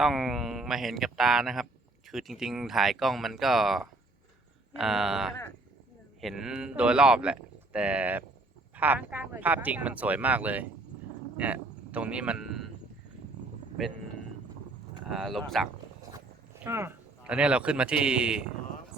ต้องมาเห็นกับตานะครับ คือจริงๆถ่ายกล้องมันก็เห็นโดยรอบแหละ แต่ภาพจริงมันสวยมากเลย เนี่ยตรงนี้มันเป็นลมสักตอนนี้เราขึ้นมาที่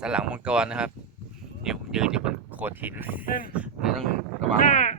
สันหลังมังกรนะครับนี่ผมยืนอยู่บนโขดหินนี่ต้องระวัง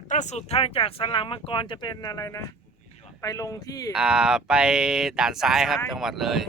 ถ้าสุดทางจากสันหลังมังกรจะเป็นอะไรนะ ไปลงที่ไปด่านซ้ายครับจังหวัดเลย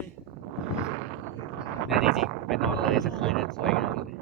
เนี่ยจริงๆไปนอนเลยสักคืนเนี่ยสวยงามเลย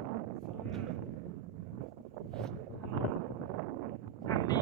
ทางดี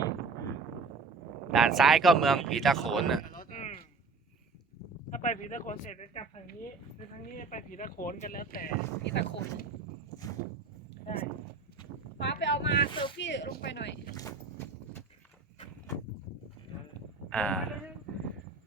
ด่านซ้ายก็เมืองผีตาโขนน่ะ ถ้าไปผีตะโขนเสร็จก็กลับทางนี้หรือทางนี้ไปผีตะโขนกันแล้วแต่ ผีตะโขน ได้ ฟ้าไปเอามาเซลฟี่ลงไปหน่อย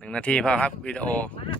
1 นาทีพอครับวิดีโอ มาก